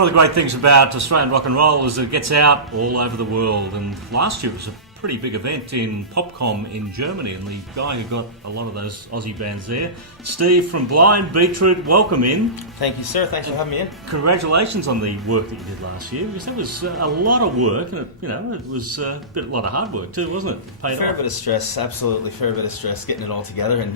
One of the great things about Australian rock and roll is it gets out all over the world, and last year was a pretty big event in Popkomm in Germany, and the guy who got a lot of those Aussie bands there, Steve from Blind Beatroot, welcome in. Thank you, sir. Thanks for having me in. Congratulations on the work that you did last year, because that was a lot of work, and it was a lot of hard work too, wasn't it? Paid Fair off. bit of stress, absolutely. Fair bit of stress getting it all together, and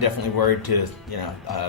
definitely worried to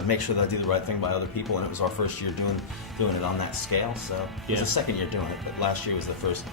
make sure that I do the right thing by other people. And it was our first year doing it on that scale, so it was the second year doing it, but last year was the first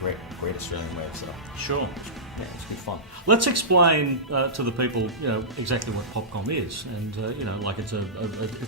great Australian wave. So sure. Yeah, it's good fun. Let's explain to the people, exactly what Popkomm is, and like it's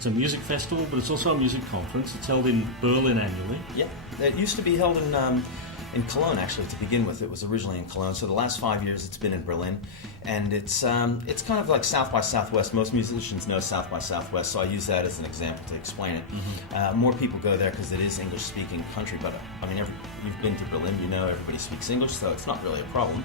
a music festival, but it's also a music conference. It's held in Berlin annually. Yeah, it used to be held in Cologne actually to begin with. It was originally in Cologne, so the last 5 years it's been in Berlin, and it's kind of like South by Southwest. Most musicians know South by Southwest, so I use that as an example to explain it. Mm-hmm. More people go there because it is English-speaking country, but I mean, you've been to Berlin, you know everybody speaks English, so it's not really a problem.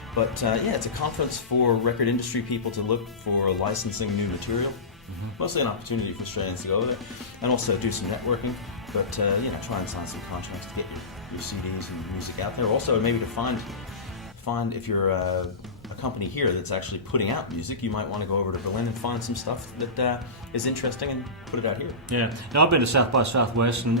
But it's a conference for record industry people to look for licensing new material. Mm-hmm. Mostly an opportunity for Australians to go there and also do some networking. But try and sign some contracts to get your CDs and music out there. Also, maybe to find if you're a company here that's actually putting out music, you might want to go over to Berlin and find some stuff that is interesting and put it out here. Yeah. Now, I've been to South by Southwest and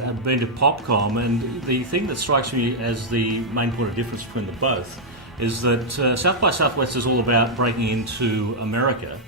I've been to Popkomm, and the thing that strikes me as the main point of difference between the both is that South by Southwest is all about breaking into America,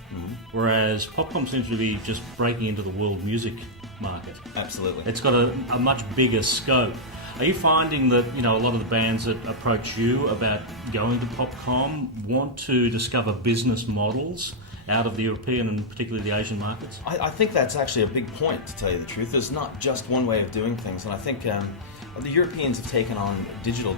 whereas Popkomm seems to be just breaking into the world music market. Absolutely. It's got a much bigger scope. Are you finding that a lot of the bands that approach you about going to Popkomm want to discover business models out of the European and particularly the Asian markets? I think that's actually a big point, to tell you the truth. There's not just one way of doing things, and I think the Europeans have taken on digital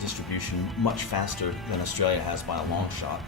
distribution much faster than Australia has by a long shot.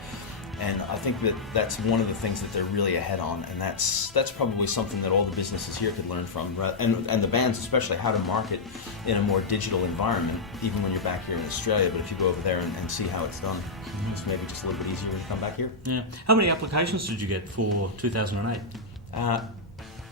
And I think that's one of the things that they're really ahead on, and that's probably something that all the businesses here could learn from, and the bands especially, how to market in a more digital environment, even when you're back here in Australia. But if you go over there and see how it's done, it's maybe just a little bit easier when you come back here. Yeah. How many applications did you get for 2008?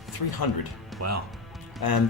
300. Wow. And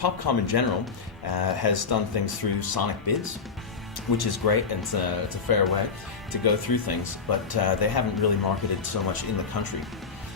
Popkomm in general has done things through sonic bids, which is great, and it's a fair way to go through things, but they haven't really marketed so much in the country,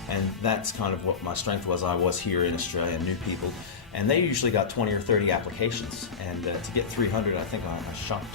and that's kind of what my strength was. I was here in Australia, knew people, and they usually got 20 or 30 applications, and to get 300, I think I shocked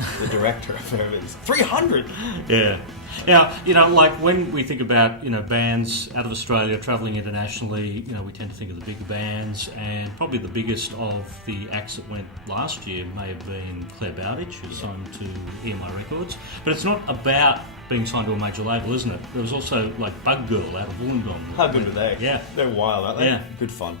the director of it. 300! Yeah. Now, like when we think about bands out of Australia travelling internationally, we tend to think of the bigger bands, and probably the biggest of the acts that went last year may have been Claire Bowditch, who signed to EMI Records. But it's not about being signed to a major label, isn't it? There was also like Bug Girl out of Wollongong. How good are they? Yeah. They're wild, aren't they? Yeah. Good fun.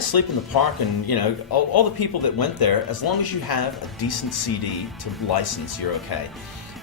Sleep in the Park, and all the people that went there, as long as you have a decent CD to license, you're okay.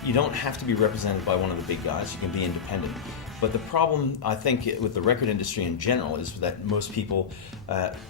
You don't have to be represented by one of the big guys. You can be independent. But the problem, I think, with the record industry in general is that most people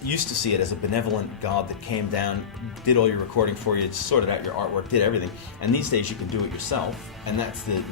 used to see it as a benevolent god that came down, did all your recording for you, sorted out your artwork, did everything. And these days you can do it yourself, and that's the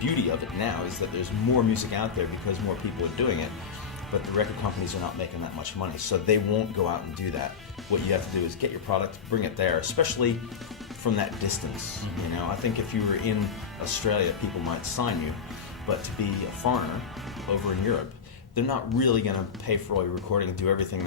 beauty of it now, is that there's more music out there because more people are doing it. But the record companies are not making that much money, so they won't go out and do that. What you have to do is get your product, bring it there, especially from that distance. I think if you were in Australia, people might sign you, but to be a foreigner over in Europe, they're not really going to pay for all your recording and do everything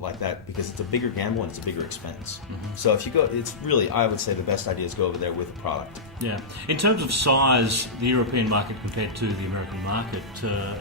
like that, because it's a bigger gamble and it's a bigger expense. So if you go, it's really, I would say the best idea is go over there with a product. Yeah. In terms of size, the European market compared to the American market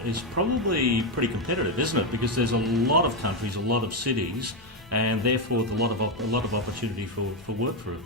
is probably pretty competitive, isn't it? Because there's a lot of countries, a lot of cities, and therefore a lot of opportunity for work for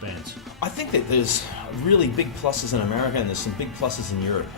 bands. I think that there's really big pluses in America, and there's some big pluses in Europe.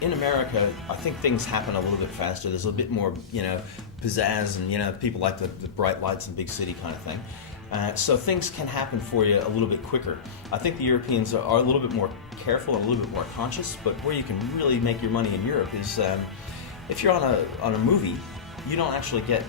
In America, I think things happen a little bit faster. There's a bit more, pizzazz, and people like the bright lights and big city kind of thing. So things can happen for you a little bit quicker. I think the Europeans are a little bit more careful and a little bit more conscious, but where you can really make your money in Europe is if you're on a movie, you don't actually get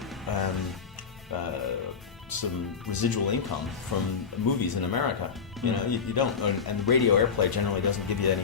some residual income from movies in America. You don't, and radio airplay generally doesn't give you any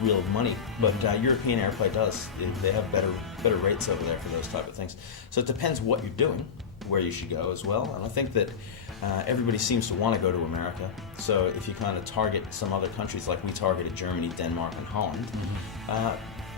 real money, but European airplay does. They have better rates over there for those type of things. So it depends what you're doing. where you should go as well. And I think that everybody seems to want to go to America. So if you kind of target some other countries, like we targeted Germany, Denmark, and Holland,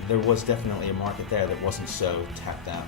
there was definitely a market there that wasn't so tapped out.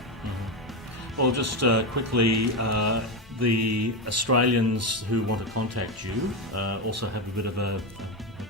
Well, just quickly, the Australians who want to contact you also have a bit of a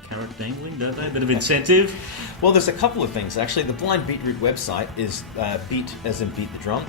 carrot dangling, don't they? A bit of incentive? Well, there's a couple of things. Actually, the Blind Beatroot website is beat as in beat the drum.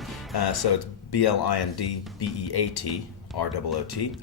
So it's BLINDBEAT.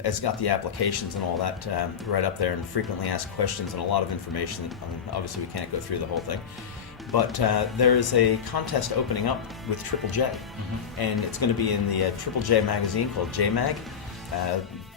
It's got the applications and all that right up there, and frequently asked questions and a lot of information. I mean, obviously, we can't go through the whole thing. But there is a contest opening up with Triple J, and it's going to be in the Triple J magazine called J-Mag.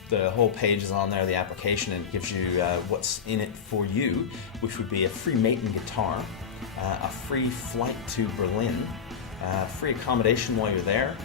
The whole page is on there, the application, and it gives you what's in it for you, which would be a free Maton guitar, a free flight to Berlin, free accommodation while you're there,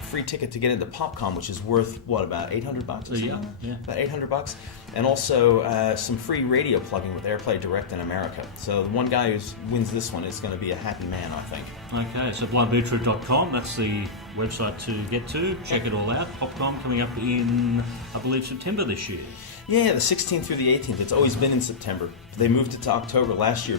free ticket to get into Popkomm, which is worth, what, about $800 or something? Yeah. About $800. And also some free radio plugging with AirPlay Direct in America. So the one guy who wins this one is going to be a happy man, I think. Okay, so blindbeatroot.com, that's the website to get to. Check it all out. Popkomm coming up in, I believe, September this year. Yeah, the 16th through the 18th. It's always been in September. They moved it to October last year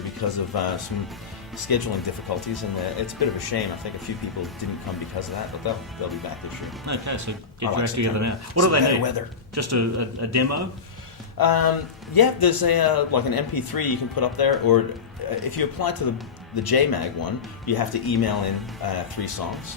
because of some scheduling difficulties, and it's a bit of a shame. I think a few people didn't come because of that, but they'll be back this year. Okay, so get your act together now. What do they need? Weather. Just a demo? Yeah, there's like an MP3 you can put up there, or if you apply to the JMag one, you have to email in 3 songs.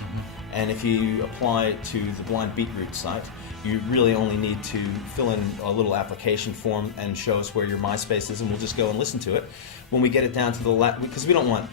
And if you apply to the Blind Beatroot site, you really only need to fill in a little application form and show us where your MySpace is, and we'll just go and listen to it. When we get it down to the because we don't want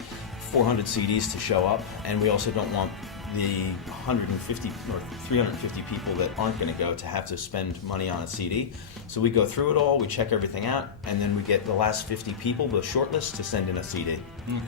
400 CDs to show up, and we also don't want the 150 or 350 people that aren't going to go to have to spend money on a CD. So we go through it all, we check everything out, and then we get the last 50 people, the shortlist, to send in a CD.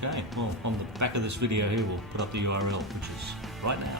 Okay, well, on the back of this video here, we'll put up the URL, which is right now.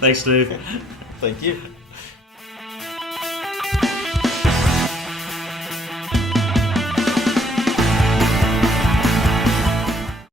Thanks, Steve. Thank you.